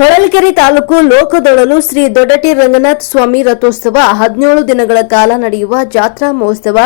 ಹೊಳಲ್ಕೆರೆ ತಾಲೂಕು ಲೋಕದೊಳಲು ಶ್ರೀ ದೊಡ್ಡಟಿ ರಂಗನಾಥ ಸ್ವಾಮಿ ರಥೋತ್ಸವ 17 ದಿನಗಳ ಕಾಲ ನಡೆಯುವ ಜಾತ್ರಾ ಮಹೋತ್ಸವ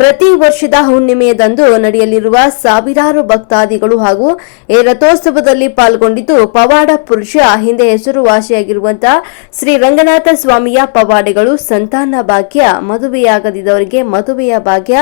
ಪ್ರತಿ ವರ್ಷದ ಹುಣ್ಣಿಮೆಯದಂದು ನಡೆಯಲಿರುವ ಸಾವಿರಾರು ಭಕ್ತಾದಿಗಳು ಹಾಗೂ ಈ ರಥೋತ್ಸವದಲ್ಲಿ ಪಾಲ್ಗೊಂಡಿದ್ದು ಪವಾಡ ಪುರುಷ ಹಿಂದೆ ಹೆಸರುವಾಸಿಯಾಗಿರುವಂತಹ ಶ್ರೀ ರಂಗನಾಥ ಸ್ವಾಮಿಯ ಪವಾಡಗಳು ಸಂತಾನ ಭಾಗ್ಯ, ಮದುವೆಯಾಗದಿದ್ದವರಿಗೆ ಮದುವೆಯ ಭಾಗ್ಯ,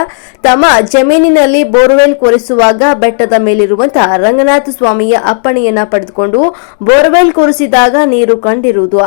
ತಮ್ಮ ಜಮೀನಿನಲ್ಲಿ ಬೋರ್ವೆಲ್ ಕೊರೆಸುವಾಗ ಬೆಟ್ಟದ ಮೇಲಿರುವಂತಹ ರಂಗನಾಥ ಸ್ವಾಮಿಯ ಅಪ್ಪಣೆಯನ್ನ ಪಡೆದುಕೊಂಡು ಬೋರ್ವೆಲ್ ಕೊರೆಸಿದಾಗ ನೀರು ಕಂಡಿರುವುದು,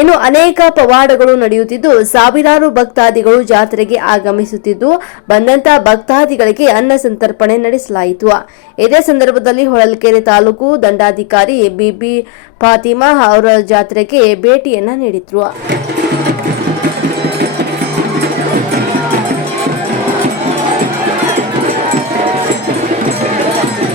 ಇನ್ನು ಅನೇಕ ಪವಾಡಗಳು ನಡೆಯುತ್ತಿದ್ದು ಸಾವಿರಾರು ಭಕ್ತಾದಿಗಳು ಜಾತ್ರೆಗೆ ಆಗಮಿಸುತ್ತಿದ್ದು ಬಂದಂತ ಭಕ್ತಾದಿಗಳಿಗೆ ಅನ್ನ ಸಂತರ್ಪಣೆ ನಡೆಸಲಾಯಿತು. ಇದೇ ಸಂದರ್ಭದಲ್ಲಿ ಹೊಳಲ್ಕೆರೆ ತಾಲೂಕು ದಂಡಾಧಿಕಾರಿ ಬಿಬಿ ಫಾತಿಮಾ ಅವರ ಜಾತ್ರೆಗೆ ಭೇಟಿಯನ್ನ ನೀಡಿದ್ರು.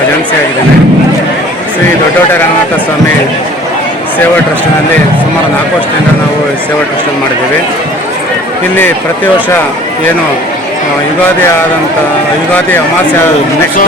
ಖಜಾನ್ಸಿಯಾಗಿದ್ದೇನೆ. ಶ್ರೀ ದೊಡ್ಡೋಟ ರಂಗನಾಥ ಸ್ವಾಮಿ ಸೇವಾ ಟ್ರಸ್ಟ್ನಲ್ಲಿ ಸುಮಾರು 4 ವರ್ಷದಿಂದ ನಾವು ಸೇವಾ ಟ್ರಸ್ಟಲ್ಲಿ ಮಾಡಿದ್ದೀವಿ. ಇಲ್ಲಿ ಪ್ರತಿ ವರ್ಷ ಏನು ಯುಗಾದಿ ಅಮಾವಾಸ್ಯೆ ನೆಕ್ಸ್ಟ್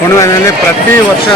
ಹುಣ್ಣಿಮೆಯಲ್ಲಿ ಪ್ರತಿ ವರ್ಷ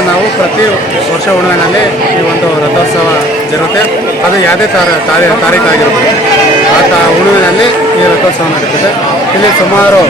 ಹುಣ್ಣಿಮೆಯಲ್ಲಿ ಈ ಒಂದು ರಥೋತ್ಸವ ಜರುತ್ತೆ. ಅದು ಯಾವುದೇ ತಾರೀಕಾಗಿರುತ್ತೆ ಆ ಹುಣ್ಣಿಮೆಯಲ್ಲಿ ಈ ರಥೋತ್ಸವ ನಡೀತದೆ. ಇಲ್ಲಿ ಸುಮಾರು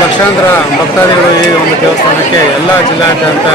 ಲಕ್ಷಾಂತರ ಭಕ್ತಾದಿಗಳು ಈ ಒಂದು ದೇವಸ್ಥಾನಕ್ಕೆ ಎಲ್ಲ ಜಿಲ್ಲಾದ್ಯಂತ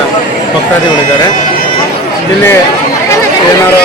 ಭಕ್ತಾದಿಗಳಿದ್ದಾರೆ. ಇಲ್ಲಿ ಏನಾರು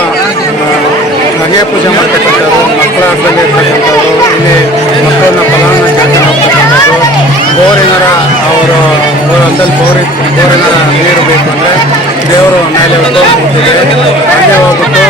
ಮನೆಯ ಪೂಜೆ ಮಾಡ್ತಕ್ಕಂಥವ್ರು, ಮಕ್ಕಳ ಹಬ್ಬದಲ್ಲಿ ಇರ್ತಕ್ಕಂಥವ್ರು, ಇಲ್ಲಿ ಮಕ್ಕಳನ್ನ ಫಲಾನ ಜಾಸ್ತಿ ಹೋಗ್ತಕ್ಕಂಥದ್ದು, ಬೋರ್ ಏನಾರ ಅವರು ಹೊಲದಲ್ಲಿ ಬೋರ್ ಏನಾರ ನೀರು ಬೇಕು ಅಂದರೆ ದೇವರು ಮೇಲೆ ಕೂತಿದೆ, ಅಲ್ಲೇ ಹೋಗ್ಬಿಟ್ಟು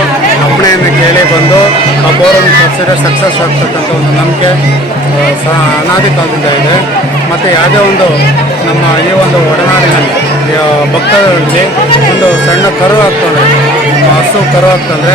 ಅಪ್ಪಣೆಯನ್ನು ಕೇಳಿ ಬಂದು ಆ ಬೋರನ್ನು ತಪ್ಪಿಸಿದ್ರೆ ಸಕ್ಸಸ್ ಆಗ್ತಕ್ಕಂಥ ಒಂದು ನಂಬಿಕೆ ಅನಾದಿ ಕಾಲದಿಂದ ಇದೆ. ಮತ್ತು ಯಾವುದೇ ಒಂದು ನಮ್ಮ ಈ ಒಂದು ಒಡನಾಡಿನಲ್ಲಿ ಭಕ್ತರಲ್ಲಿ ಒಂದು ಸಣ್ಣ ಕರು ಆಗ್ತಂದರೆ, ಹಸು ಕರು ಆಗ್ತಂದರೆ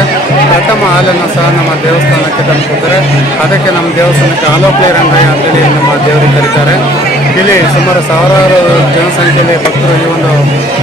ಪ್ರಥಮ ಹಾಲನ್ನು ಸಹ ನಮ್ಮ ದೇವಸ್ಥಾನಕ್ಕೆ ತಂದು ಕೊಡ್ತಾರೆ. ಅದಕ್ಕೆ ನಮ್ಮ ದೇವಸ್ಥಾನಕ್ಕೆ ಆಲೋಕ್ಲಿ ರಂಗಯ್ಯ ಅಂತೇಳಿ ನಮ್ಮ ದೇವರಿಗೆ ಕರೀತಾರೆ. ಇಲ್ಲಿ ಸುಮಾರು ಸಾವಿರಾರು ಜನಸಂಖ್ಯೆಯಲ್ಲಿ ಭಕ್ತರು ಈ ಒಂದು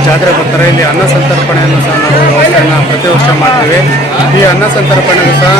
ಜಾತ್ರೆ ಬರ್ತಾರೆ. ಇಲ್ಲಿ ಅನ್ನ ಸಂತರ್ಪಣೆಯನ್ನು ಸಹ ನಾವು ವ್ಯವಸ್ಥೆಯನ್ನು ಪ್ರತಿ ವರ್ಷ ಮಾಡ್ತೀವಿ. ಈ ಅನ್ನ ಸಂತರ್ಪಣೆಗೂ ಸಹ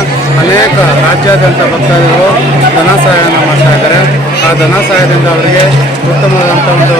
ಅನೇಕ ರಾಜ್ಯಾದ್ಯಂತ ಭಕ್ತಾದಿಗಳು ಧನ ಸಹಾಯವನ್ನು ಮಾಡ್ತಾ ಇದ್ದಾರೆ. ಆ ಧನ ಸಹಾಯದಿಂದ ಅವರಿಗೆ ಉತ್ತಮವಾದಂಥ ಒಂದು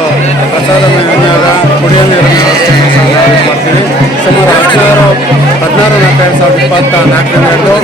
ಪ್ರಸಾದ ವಿನಿಯೋಗ, ಕುಡಿಯೋ ನೀರಿನ ವ್ಯವಸ್ಥೆಯನ್ನು ಸಹ ನಾವು ಮಾಡ್ತೀವಿ. ಸುಮಾರು 16/4/2024 ಹಿಡಿದು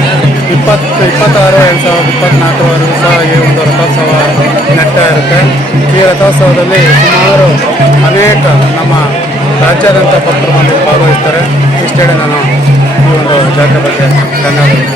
26/2/2024 ಸಹ ಈ ಒಂದು ರಥೋತ್ಸವ ನಡೀತಾ ಇರುತ್ತೆ. ಈ ರಥೋತ್ಸವದಲ್ಲಿ ಸುಮಾರು ಅನೇಕ ನಮ್ಮ ರಾಜ್ಯಾದ್ಯಂತ ಭಕ್ತರು ಭಾಗವಹಿಸ್ತಾರೆ. ಇಷ್ಟೇ ನಾನು ಈ ಒಂದು ಜಾತ್ರೆ ಬಗ್ಗೆ ಧನ್ಯವಾದಗಳು.